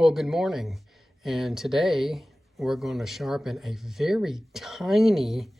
Well, good morning. And today we're going to sharpen a very tiny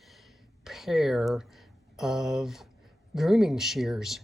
pair of grooming shears.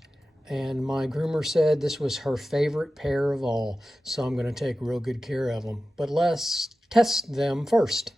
And my groomer said this was her favorite pair of all, so I'm going to take real good care of them. But let's test them first.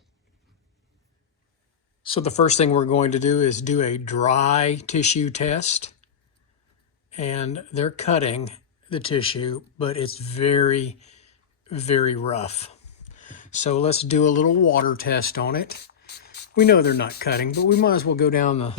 So the first thing we're going to do is do a dry tissue test. And they're cutting the tissue, but it's very, very rough. So let's do a little water test on it. We know they're not cutting, but we might as well go down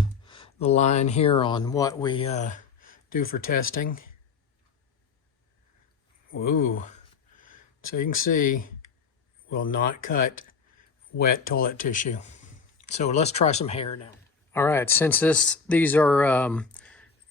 the line here on what we do for testing. Woo. So you can see, will not cut wet toilet tissue. So let's try some hair now. All right, since these are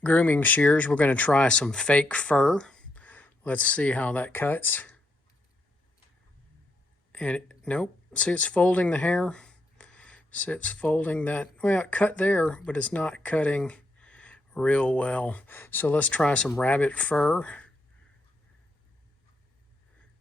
grooming shears, we're going to try some fake fur. Let's see how that cuts. And nope, see it's folding the hair. See it's folding that, well, it cut there, but it's not cutting real well. So let's try some rabbit fur.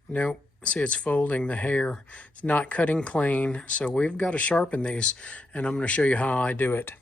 Nope, see it's folding the hair. It's not cutting clean, so we've got to sharpen these, and I'm going to show you how I do it.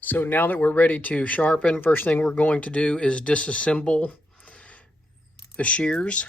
So now that we're ready to sharpen, first thing we're going to do is disassemble the shears.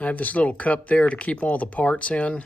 I have this little cup there to keep all the parts in.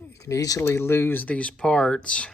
You can easily lose these parts,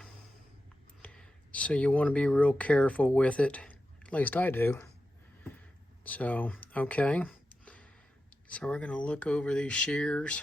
so you want to be real careful with it. At least I do. So, okay. So we're going to look over these shears.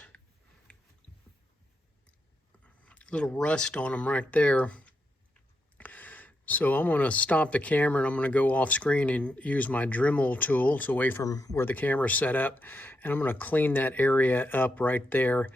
A little rust on them right there. So I'm going to stop the camera and I'm going to go off screen and use my Dremel tool. It's away from where the camera's set up. And I'm going to clean that area up right there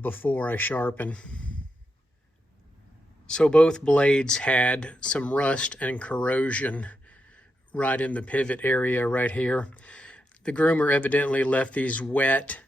before I sharpen. So both blades had some rust and corrosion right in the pivot area right here. The groomer evidently left these wet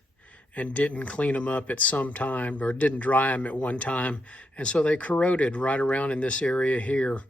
and didn't clean them up at some time, or didn't dry them at one time. And so they corroded right around in this area here.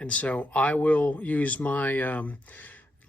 And so I will use my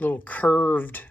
little curved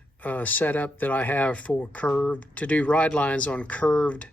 setup that I have for to do ride lines on curved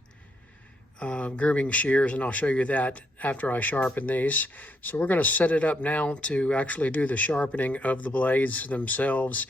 grooming shears, and I'll show you that after I sharpen these. So we're going to set it up now to actually do the sharpening of the blades themselves,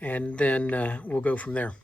and then we'll go from there.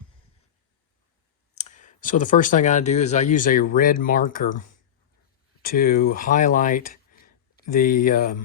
So the first thing I do is I use a red marker to highlight the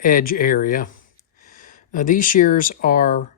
edge area. Now these shears are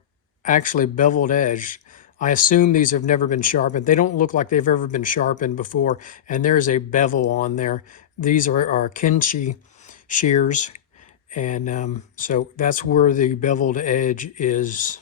actually beveled edge. I assume these have never been sharpened. They don't look like they've ever been sharpened before, and there's a bevel on there. These are Kenchii shears, and so that's where the beveled edge is.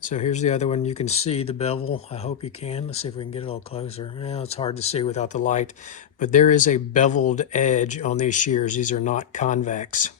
So here's the other one. You can see the bevel. I hope you can. Let's see if we can get a little closer. Well, it's hard to see without the light, but there is a beveled edge on these shears. These are not convex.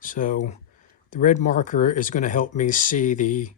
So the red marker is going to help me see the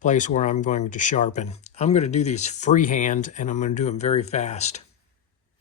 place where I'm going to sharpen. I'm going to do these freehand, and I'm going to do them very fast.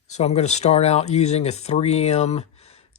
So I'm going to start out using a 3M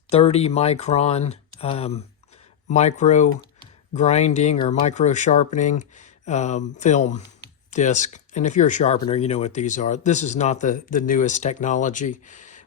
30 micron micro grinding or micro sharpening film disc. And if you're a sharpener, you know what these are. This is not the newest technology,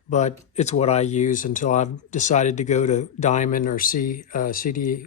but it's what I use until I've decided to go to Diamond or CBD,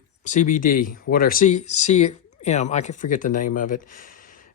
whatever, CM, I can forget the name of it.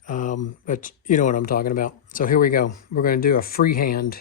But you know what I'm talking about. So here we go. We're going to do a freehand.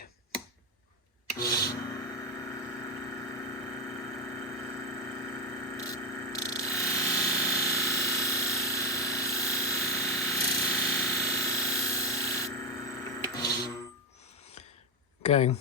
Okay,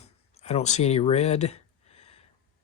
I don't see any red,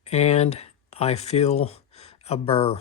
and I feel a burr.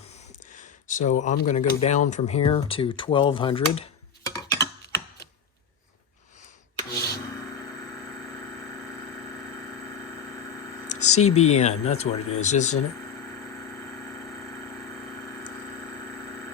So I'm going to go down from here to 1200. CBN, that's what it is, isn't it?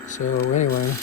So anyway.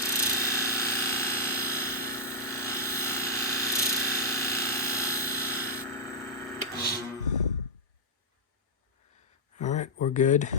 All right, we're good.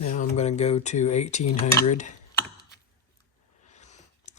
Now I'm going to go to 1800.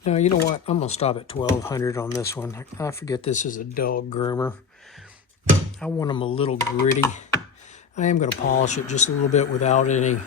Now, you know what? I'm going to stop at 1200 on this one. I forget this is a dog groomer. I want them a little gritty. I am going to polish it just a little bit without any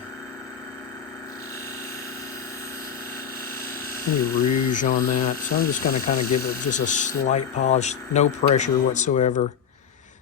rouge on that. So I'm just going to kind of give it just a slight polish, no pressure whatsoever.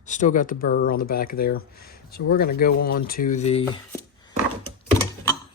Still got the burr on the back of there. So we're going to go on to the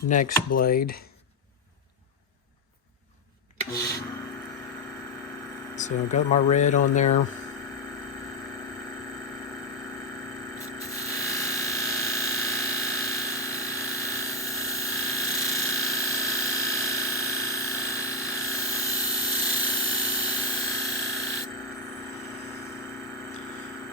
next blade. So I've got my red on there.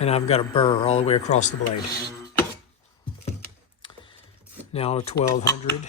And I've got a burr all the way across the blade. Now to 1200.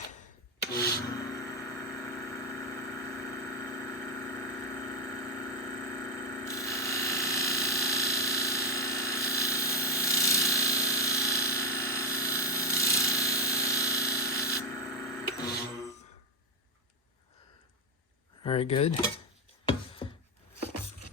Very good.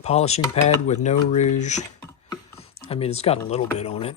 Polishing pad with no rouge. I mean, it's got a little bit on it.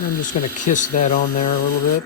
I'm just going to kiss that on there a little bit.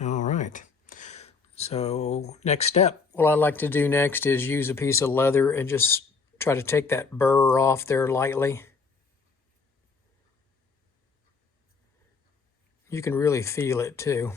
All right. So next step, what I like to do next is use a piece of leather and just try to take that burr off there lightly. You can really feel it too.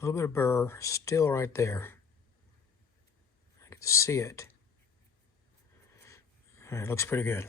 A little bit of burr still right there. I can see it. All right, looks pretty good.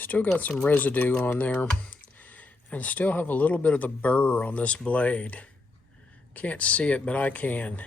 Still got some residue on there, and still have a little bit of the burr on this blade. Can't see it, but I can.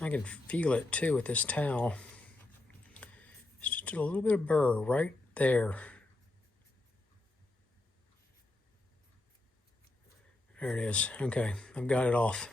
I can feel it too with this towel. Just a little bit of burr right there. There it is. Okay, I've got it off.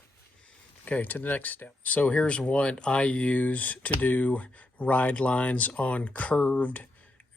Okay, to the next step. So here's what I use to do ride lines on curved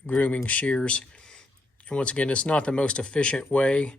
grooming shears. And once again, it's not the most efficient way,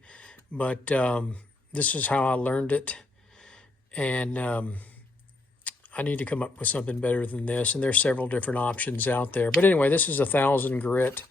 but this is how I learned it. And I need to come up with something better than this. And there's several different options out there. But anyway, this is 1000 grit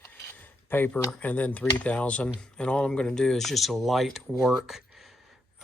paper and then 3000. And all I'm going to do is just a light work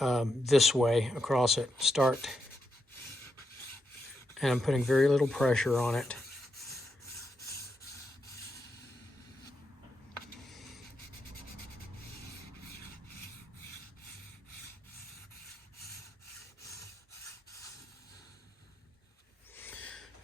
this way across it. Start. And I'm putting very little pressure on it.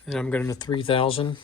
And I'm going to 3000.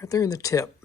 Right there in the tip.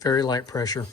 Very light pressure.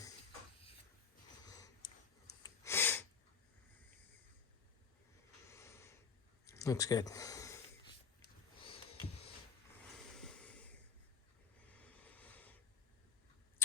Looks good.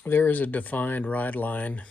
There is a defined ride line.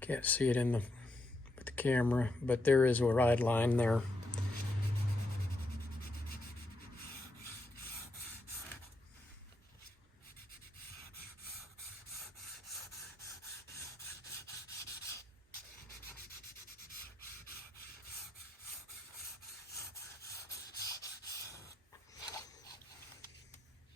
Can't see it with the camera, but there is a ride line there.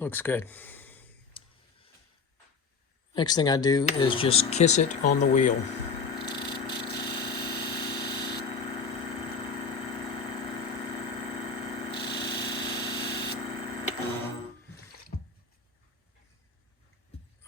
Looks good. Next thing I do is just kiss it on the wheel.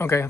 Okay,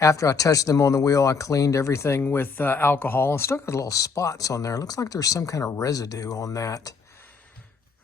after I touched them on the wheel, I cleaned everything with alcohol. Still got little spots on there. Looks like there's some kind of residue on that.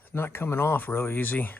It's not coming off real easy.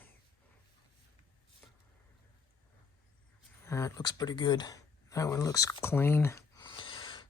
All right, looks pretty good. That one looks clean.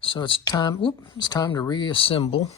So it's time to reassemble.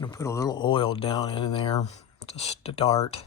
I'm gonna put a little oil down in there just to dart.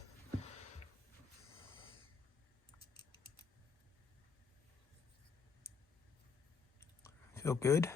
Feel good.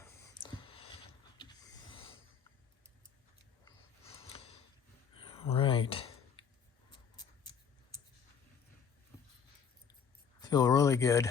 All right. Feel really good.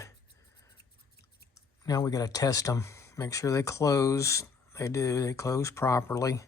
Now we gotta test them. Make sure they close. They do, they close properly.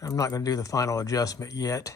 I'm not gonna do the final adjustment yet.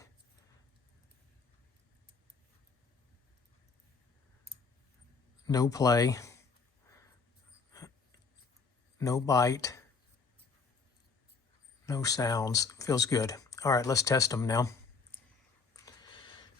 No play. No bite. No sounds. Feels good. All right, let's test them now.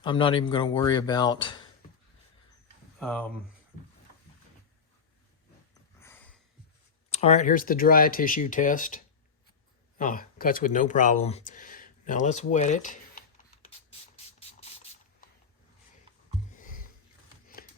I'm not even going to worry about all right, here's the dry tissue test. Cuts with no problem. Now let's wet it.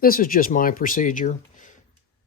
This is just my procedure.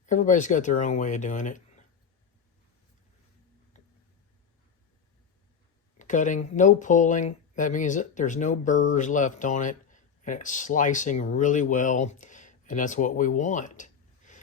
Everybody's got their own way of doing it. Cutting, no pulling. That means that there's no burrs left on it. And it's slicing really well, and that's what we want.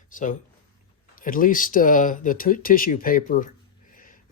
So at least the tissue paper,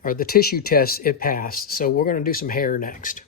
or the tissue test, it passed. So we're going to do some hair next.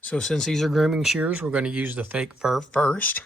So since these are grooming shears, we're going to use the fake fur first.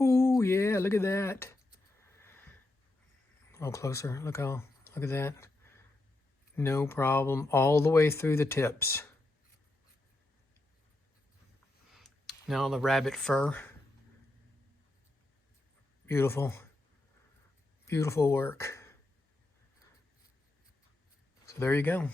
Ooh, yeah, look at that. A little closer, look at that. No problem, all the way through the tips. Now the rabbit fur. Beautiful, beautiful work. So there you go.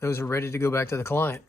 Those are ready to go back to the client.